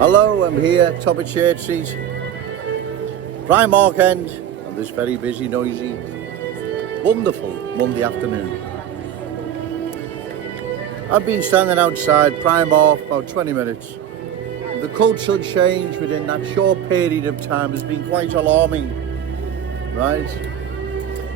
Hello, I'm here, top of Church Street, Primark end, on this very busy, noisy, wonderful Monday afternoon. I've been standing outside Primark about 20 minutes. The cultural change within that short period of time has been quite alarming, right?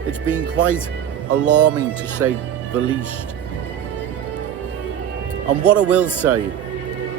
It's been quite alarming to say the least. And what I will say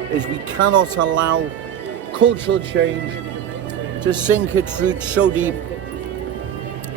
is we cannot allow cultural change to sink its roots so deep.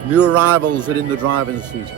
New arrivals are in the driving seat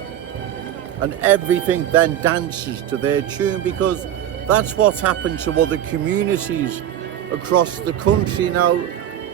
and everything then dances to their tune, because that's what's happened to other communities across the country. Now,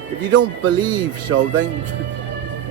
if you don't believe so, then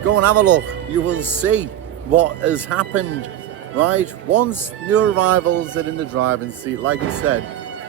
go and have a look. You will see what has happened, right? Once new arrivals are in the driving seat, like I said,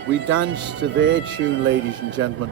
we dance to their tune, ladies and gentlemen.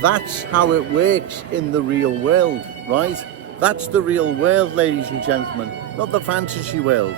That's how it works in the real world, right? That's the real world, ladies and gentlemen, not the fantasy world.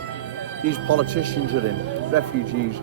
These politicians are in. Refugees,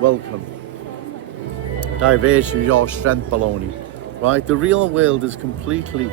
welcome. Diversity is our strength, baloney, right? The real world is completely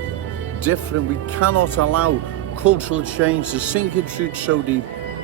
different. We cannot allow cultural change to sink its roots so deep.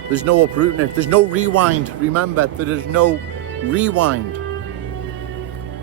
There's no uprooting it. There's no rewind. Remember, there is no rewind.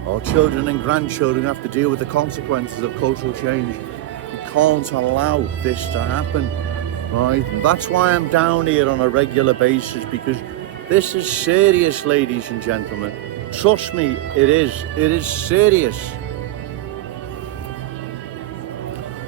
Our children and grandchildren have to deal with the consequences of cultural change. We can't allow this to happen, right? And that's why I'm down here on a regular basis, because this is serious, ladies and gentlemen. Trust me, it is. It is serious.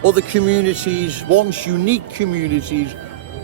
Other communities, once unique communities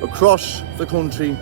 across the country,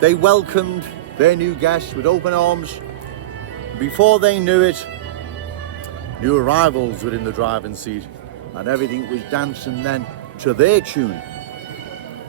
they welcomed their new guests with open arms. Before they knew it, new arrivals were in the driving seat and everything was dancing then to their tune.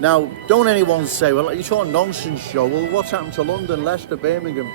Now, don't anyone say, well, you're talking nonsense, Joe. Well, what's happened to London, Leicester, Birmingham,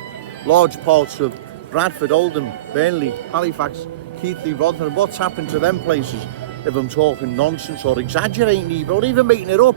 large parts of Bradford, Oldham, Burnley, Halifax, Keighley, Rotherham? What's happened to them places? If I'm talking nonsense or exaggerating even, or even making it up,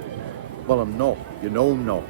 well, I'm not. You know I'm not.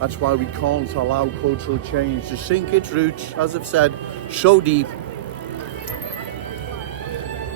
That's why we can't allow cultural change to sink its roots, as I've said, so deep.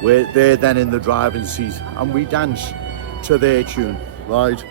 They're then in the driving seat and we dance to their tune, right?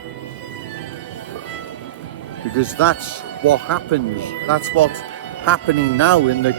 Because that's what happens. That's what's happening now in the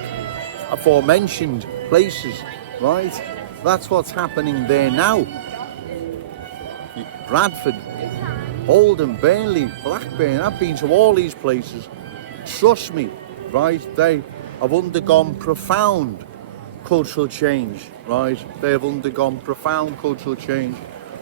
aforementioned places, right? That's what's happening there now. Bradford, Oldham, Burnley, Blackburn, I've been to all these places. Trust me, right? They have undergone profound cultural change, right? They have undergone profound cultural change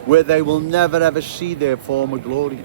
where they will never ever see their former glory.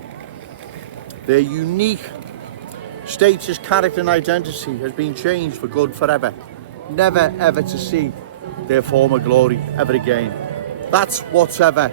Their unique status, character and identity has been changed for good forever. Never ever to see their former glory ever again. That's what's ever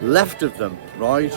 left of them, right?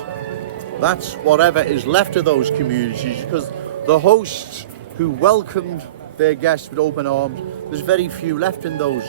That's whatever is left of those communities, because the hosts who welcomed their guests with open arms, there's very few left in those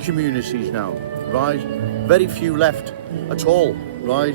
communities now, right? Very few left at all, right?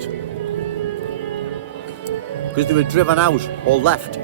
Because they were driven out or left,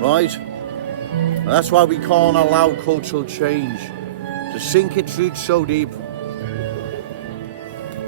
right? And that's why we can't allow cultural change to sink its roots so deep.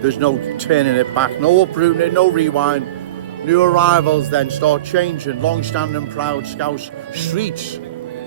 There's no turning it back, no uprooting it, no rewind. New arrivals then start changing long-standing proud Scouse streets,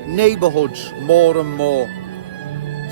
neighbourhoods more and more.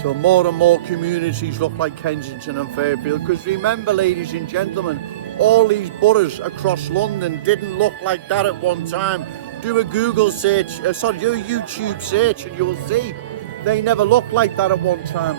So more and more communities look like Kensington and Fairfield. Because remember, ladies and gentlemen, all these boroughs across London didn't look like that at one time. Do a Google search, do a YouTube search and you will see they never looked like that at one time,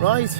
right?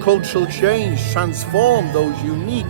Cultural change transformed those unique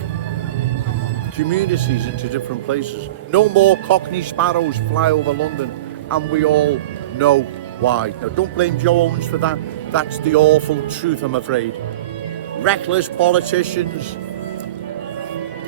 communities into different places. No more Cockney sparrows fly over London, and we all know why. Now, don't blame Joe Owens for that. That's the awful truth, I'm afraid. Reckless politicians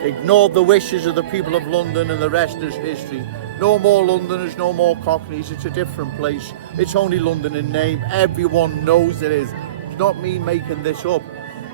ignored the wishes of the people of London, and the rest is history. No more Londoners, no more Cockneys. It's a different place. It's only London in name. Everyone knows it is. It's not me making this up.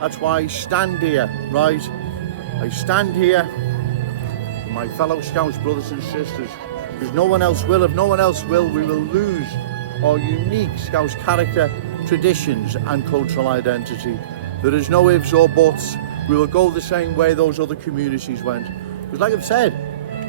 That's why I stand here, right? I stand here with my fellow Scouse brothers and sisters, because no one else will. If no one else will, we will lose our unique Scouse character, traditions and cultural identity. There is no ifs or buts. We will go the same way those other communities went. Because like I've said,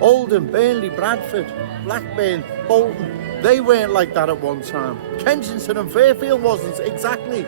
Oldham, Burnley, Bradford, Blackburn, Bolton, they weren't like that at one time. Kensington and Fairfield wasn't, exactly.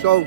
So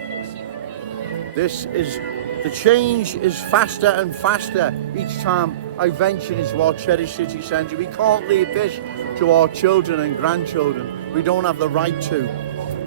the change is faster and faster each time I venture into our cherished city centre. We can't leave this to our children and grandchildren. We don't have the right to,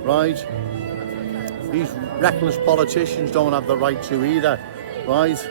right? These reckless politicians don't have the right to either, right?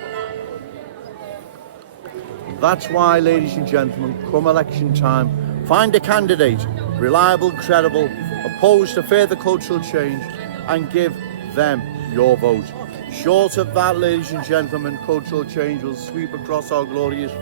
That's why, ladies and gentlemen, come election time, find a candidate, reliable, credible, opposed to further cultural change, and give them your vote. Short of that, ladies and gentlemen, cultural change will sweep across our glorious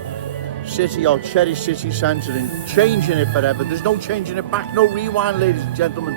city, our cherished city centre, and changing it forever. There's no changing it back, no rewind, ladies and gentlemen.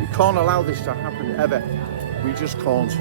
We can't allow this to happen, ever. We just can't.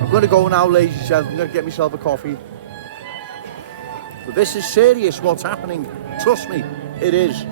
I'm going to go now, ladies and gentlemen. I'm going to get myself a coffee. But this is serious, what's happening. Trust me, it is.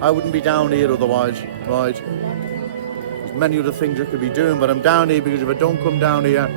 I wouldn't be down here otherwise, right? There's many other things I could be doing, but I'm down here because if I don't come down here,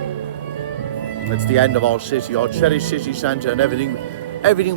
it's the end of our city, our cherished city centre, and everything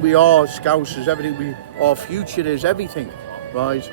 we are, Scousers, our future is, everything, right?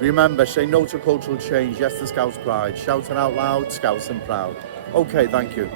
Remember, say no to cultural change, yes to Scouse pride. Shouting out loud, Scouse and proud. Okay, thank you.